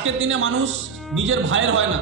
আজকের দিনে মানুষ নিজের ভাইয়ের হয় না,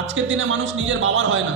আজকের দিনে মানুষ নিজের বাবার হয় না।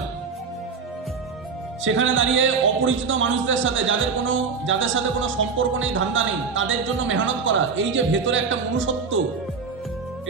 সেখানে দাঁড়িয়ে অপরিচিত মানুষদের সাথে যাদের সাথে কোনো সম্পর্ক নেই, ধান্দা নেই, তাদের জন্য মেহনত করা, এই যে ভেতরে একটা মনুষ্যত্ব,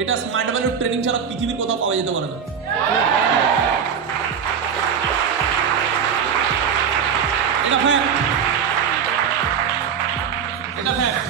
এটা স্মার্ট ভ্যালুর ট্রেনিং ছাড়া পৃথিবীর কোথাও পাওয়া যেতে পারে না। এটা ফ্যাক্ট, এটা ফ্যাক্ট।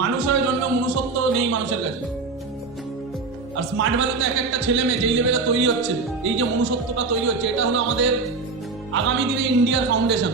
মানুষের জন্য মনুষ্যত্ব নেই মানুষের কাছে। আর স্মার্ট ভ্যালুতে এক একটা ছেলে মেয়ে যেই লেভেলে তৈরি হচ্ছে, এই যে মনুষ্যত্বটা তৈরি হচ্ছে, এটা হলো আমাদের আগামী দিনে ইন্ডিয়ার ফাউন্ডেশন।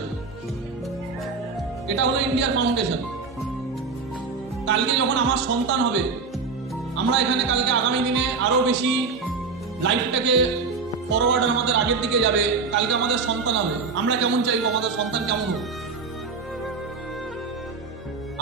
এটা হলো ইন্ডিয়ার ফাউন্ডেশন। কালকে যখন আমার সন্তান হবে, আমরা এখানে কালকে আগামী দিনে আরো বেশি লাইফটাকে ফরওয়ার্ড, আমাদের আগের দিকে যাবে। কালকে আমাদের সন্তান হবে, আমরা কেমন চাইবো আমাদের সন্তান কেমন হোক?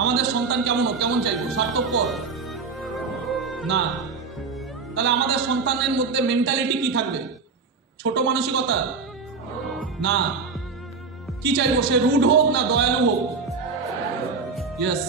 আমাদের সন্তান কেমন হোক, কেমন চাইবো? স্বার্থপর না। তাহলে আমাদের সন্তানের মধ্যে মেন্টালিটি কি থাকবে? ছোট মানসিকতা না। কি চাইবো? সে রুড হোক না দয়ালু হোক? ইয়েস।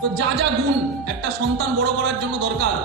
তো যা যা গুণ একটা সন্তান বড় করার জন্য দরকার,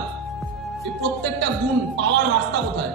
এই প্রত্যেকটা গুণ পাওয়ার রাস্তা কোথায়?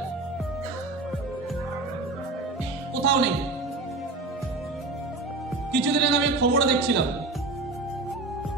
কোথাও নেই। কিছুদিন আগে আমি খবরে দেখছিলাম,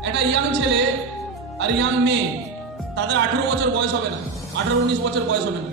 একটা ইয়াং ছেলে আর ইয়াং মেয়ে, তাদের 18 বছর বয়স হবে না, 18-19 বছর বয়স হবে না।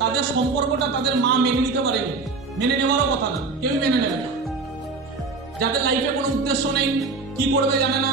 তাদের সম্পর্কটা তাদের মা মেনে নিতে পারেনি, মেনে নেওয়ারও কথা না, কেউই মেনে নেবে না। যাদের লাইফে কোনো উদ্দেশ্য নেই, কি করবে জানে না,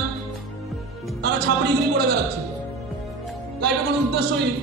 তারা ছাপড়িগিরি করে বেড়াচ্ছে, লাইফে কোনো উদ্দেশ্যই নেই।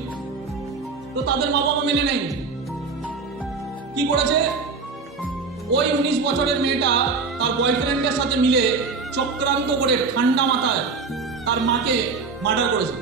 তো তাদের মা বাবা মেনে নেয়নি। কি করেছে? ওই 19 বছরের মেয়েটা তার বয়ফ্রেন্ডের সাথে মিলে চক্রান্ত করে ঠান্ডা মাথায় তার মাকে মার্ডার করেছে।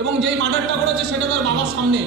এবং যেই মার্ডারটা করেছে সেটা তার বাবার সামনে।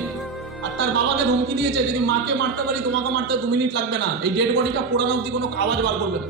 আর তার বাবাকে ধমকি দিয়েছে, যদি মাকে মারতে পারি তোমাকে মারতে 2 মিনিট লাগবে না, এই ডেড বডিটা পোড়ানো অব্দি কোনো আওয়াজ বার করবে না।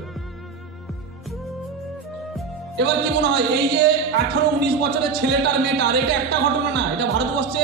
এবার কি মনে হয়, এই যে 18-19 বছরের ছেলেটার মেয়েটার, এটা একটা ঘটনা না, এটা ভারতবর্ষে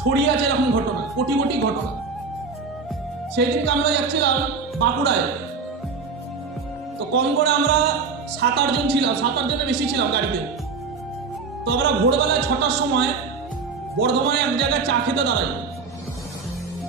ছড়িয়ে আছে এরকম ঘটনা, কোটি কোটি ঘটনা। সেই দিনকে আমরা যাচ্ছিলাম বাঁকুড়ায়, তো কম করে আমরা 7-8 জন ছিলাম, 7-8 জনের বেশি ছিলাম গাড়িতে। তো আমরা ভোরবেলায় 6টার সময় বর্ধমানে এক জায়গায় চা খেতে দাঁড়াই।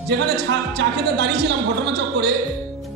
যেখানে চা খেতে দাঁড়িয়েছিলাম ঘটনা চক্করে,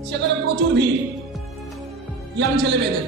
সেখানে প্রচুর ভিড় ইয়াং ছেলে মেয়েদের।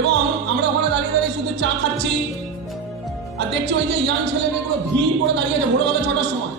এবং আমরা ওখানে দাঁড়িয়ে দাঁড়িয়ে শুধু চা খাচ্ছি আর দেখছি ওই যে ইয়াং ছেলে মেয়েগুলো ভিড় করে দাঁড়িয়ে আছে ভোরবেলা 6টার সময়।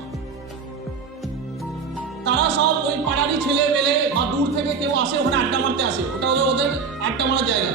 তারা সব ওই পাড়ারই ছেলে মেলে বা দূর থেকে কেউ আসে, ওখানে আড্ডা মারতে আসে, ওটা হলো ওদের আড্ডা মারার জায়গা।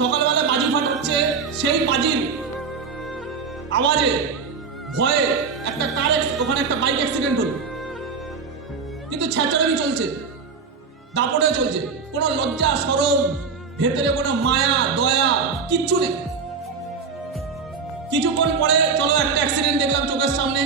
সকালবেলা বাজি ফাটাচ্ছে, সেই বাজির আওয়াজে ভয়ে একটা ওখানে একটা বাইক অ্যাক্সিডেন্ট হলো। কিন্তু ছ্যাঁচাড়ামি চলছে, দাপটে চলছে, কোনো লজ্জা শরম, ভেতরে কোনো মায়া দয়া কিচ্ছু নেই। কিছুক্ষণ পরে চলো একটা অ্যাক্সিডেন্ট দেখলাম চোখের সামনে।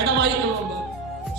একটা বাইক,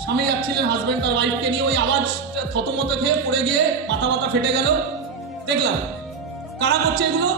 স্বামী যাচ্ছিলেন, হাজবেন্ড তার ওয়াইফকে নিয়ে, ওই আওয়াজ থতমত খেয়ে পড়ে গিয়ে মাথা ফেটে গেল। দেখলাম কারা করছে এগুলো?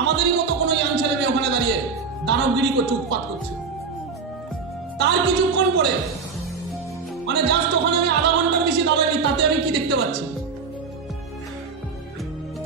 আমাদেরই মতো কোনো ইয়াং ছেলে মেয়ে ওখানে দাঁড়িয়ে দানবগিরি করছে, উৎপাত করছে। তার কিছুক্ষণ পরে, মানে জাস্ট ওখানে আমি আধা ঘন্টার বেশি দাঁড়াইনি, তাতে আমি কি দেখতে পাচ্ছি?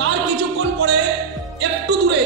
তার কিছুক্ষণ পরে একটু দূরে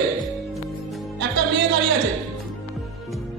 একটা মেয়ে দাঁড়িয়ে আছে,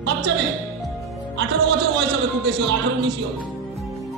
বাচ্চা মেয়ে, 18 বছর বয়স হবে, খুব বেশি হলো 18-19 হবে,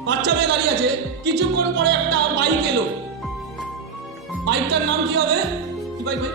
বাচ্চা মেয়ে দাঁড়িয়ে আছে। কিছুক্ষণ পরে একটা বাইক এলো। বাইকটার নাম কি হবে? কি বাইক ভাই?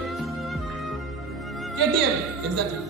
KTM. Exactly,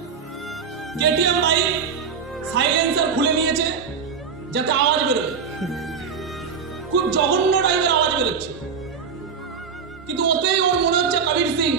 KTM bike. Silencer খুলে নিয়েছে যাতে আওয়াজ বেরোয়, খুব জঘন্য টাইপের আওয়াজ বেরোচ্ছে। কিন্তু ওতেই ওর মনে হচ্ছে কবির সিং।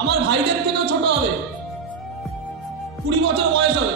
আমার ভাইদের থেকেও ছোট হবে, 20 বছর বয়স হবে।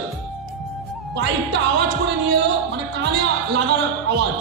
বাইকটা আওয়াজ করে নিয়ে এলো, মানে কানে লাগার আওয়াজ,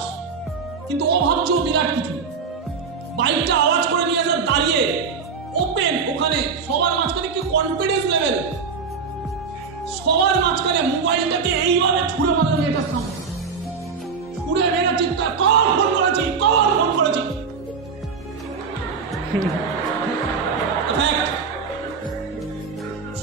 কিন্তু ও ভাবছে ও বিরাট কিছু। বাইকটা আওয়াজ করে নিয়ে এসে দাঁড়িয়ে ওপেন, ওখানে সবার মাঝখানে কি কনফিডেন্স লেভেল, সবার মাঝখানে মোবাইলটাকে এইভাবে ছুঁড়ে মারলো মেয়েটার সামনে, ছুঁড়ে মেরে চিৎকার, কর ফোন করেছি।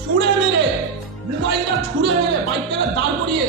ছুঁড়ে মেরে মোবাইলটা, ছুঁড়ে মেরে বাইকটাকে দাঁড় করিয়ে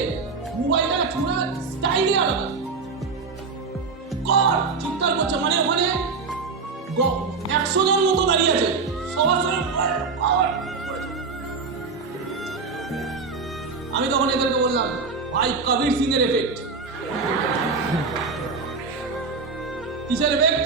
মোবাইলটাকে ছুঁড়ে স্টাইলই আলাদা, কর চিৎকার করছে। মানে ওখানে দাঁড়িয়ে আছে, সবার সঙ্গে আমি তখন এদেরকে বললাম, ভাই কবির সিং এর এফেক্ট। কিসের এফেক্ট?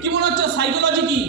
কি মনে হচ্ছে সাইকোলজি কি?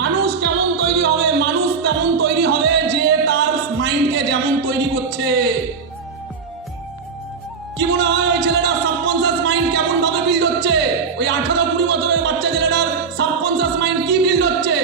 মানুষ কেমন তৈরি হবে? মানুষ তেমন তৈরি হবে যে তার মাইন্ডকে যেমন তৈরি করছে। কি মনে হয় ওই ছেলেটার সাবকনসিয়াস মাইন্ড কেমন ভাবে বিল্ড হচ্ছে? ওই 18-20 বছরের বাচ্চা ছেলেটার সাবকনসিয়াস মাইন্ড কি বিল্ড হচ্ছে?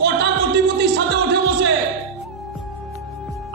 কটা কোটিপতির সাথে উঠে বসে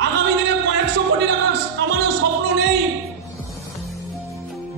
আগামী দিনে কয়েকশো কোটি টাকা কামানোর স্বপ্ন নেই,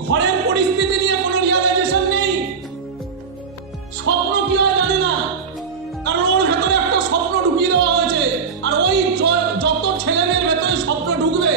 ঘরের পরিস্থিতি নিয়ে কোনো রিয়ালাইজেশন নেই, স্বপ্ন কি হয় জানে না, কারণ ওর ভেতরে একটা স্বপ্ন ঢুকিয়ে দেওয়া হয়েছে। আর ওই যত ছেলেমেয়ের ভেতরে স্বপ্ন ঢুকবে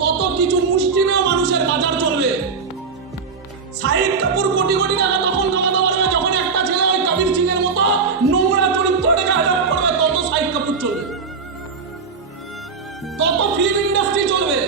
তত কিছু মুষ্টিমেয় মানুষের বাজার চলবে। শাহিদ কাপুর কোটি কোটি টাকা তখন কামাতে পারবে যখন একটা ছেলে ওই কবির সিং এর মতো নোংরা চরিত্রটাকে অ্যাডপ্ট করবে, তত শাহিদ কাপুর চলবে, তত ফিল্ম ইন্ডাস্ট্রি চলবে।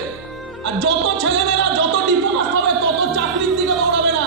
আর যত ছেলেমেয়েরা যত ডিফোকাস হবে তত চাকরির দিকে দৌড়াবে না,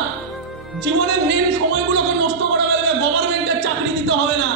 জীবনের মেন সময়গুলোকে নষ্ট করে ফেলবে, গভর্নমেন্টের চাকরি দিতে হবে না।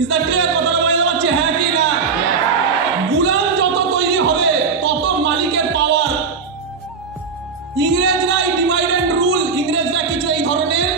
Is that clear? কথাটা বুঝতে পারছি হ্যাঁ কি না? গুলাম যত তৈরি হবে তত মালিকের পাওয়ার। ইংরেজরা ডিভাইড এন্ড রুল, ইংরেজরা কিছু এই ধরনের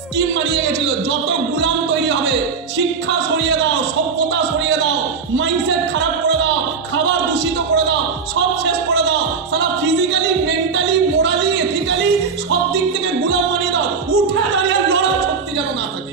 স্কিম মারিয়ে গেছিল। যত গুলাম তৈরি হবে, শিক্ষা সরিয়ে দাও, সভ্যতা সরিয়ে দাও, মাইন্ডসেট খারাপ করে দাও, খাবার দূষিত করে দাও, সব শেষ করে দাও, সারা ফিজিক্যালি, মেন্টালি, মোরালি, এথিক্যালি সব দিক থেকে গুলাম বানিয়ে দাও। উঠে দাঁড়িয়ে লড়ার শক্তি যেন না থাকে,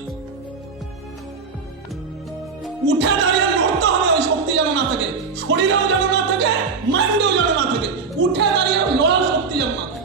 উঠে দাঁড়িয়ে লড়তে হবে, ওই শক্তি যেন না থাকে, শরীরেও যেন না থাকে, মাইন্ডেও যেন না থাকে, উঠে দাঁড়িয়ে লড়ার শক্তি যেন না থাকে।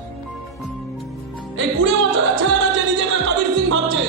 এই 20 বছরের ছেলেটা যে নিজেকে কবির সিং ভাবছে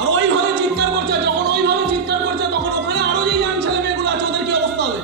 আর ওইভাবে চিৎকার করছে, যখন ওইভাবে চিৎকার করছে তখন ওখানে আরো যে ইয়াং ছেলে মেয়েগুলো আছে ওদের কি অবস্থা হবে?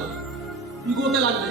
ইগোতে লাগবে,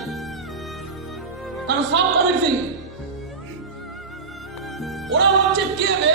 কারণ সব কবির সিং। ওরা ভাবছে কে বে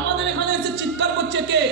আমাদের এখানে এসে চিৎকার করছে কে?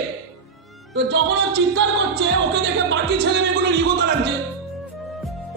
তো যখন ও চিৎকার করছে ওকে দেখে বাকি ছেলে মেয়েগুলোর ইগোতে লাগছে,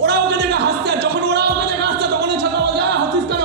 ওরা ওকে দেখে হাসছে। যখন ওরা ওকে দেখে হাসছে তখন এই ছেলেটা বলছে হাসিস কেন?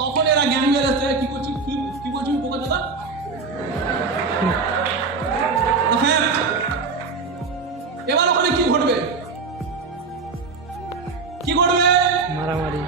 তখন এরা জ্ঞান বেরোচ্ছে, কি করছিস, কি বলছিস বোকা দাদা। এবার ওখানে কি ঘটবে? কি ঘটবে? মারামারি,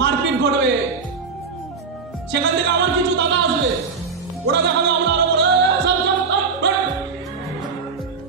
মারপিট ঘটবে। সেখান থেকে আবার কিছু দাদা আসবে, ওরা দেখাবে আমরা আরো বড়।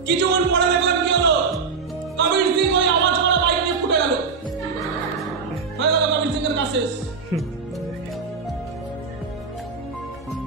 কিছুক্ষণ পরে দেখলাম কি হলো, কবির সিং ওই আওয়াজ করা বাইক নিয়ে ফুটে গেল, হয়ে গেল কবির সিং এর কাছে।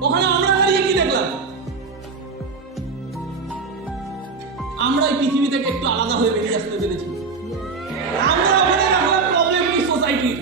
ওখানে আমরা দাঁড়িয়ে কি দেখলাম? আমরা এই পৃথিবী থেকে একটু আলাদা হয়ে বেরিয়ে আসতে পেরেছি। আমরা ওখানে দেখলাম প্রবলেম কি সোসাইটির,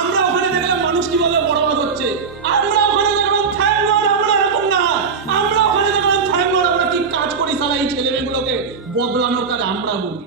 আমরা ওখানে দেখলাম মানুষ কিভাবে বড়বাদ হচ্ছে, আমরা ওখানে দেখলাম থ্যাঙ্ক গড আমরা এরকম না, আমরা ওখানে দেখলাম থ্যাঙ্ক গড আমরা কি কাজ করি সারা এই ছেলেমেয়েগুলোকে বদলানোর কাজ আমরা বলি।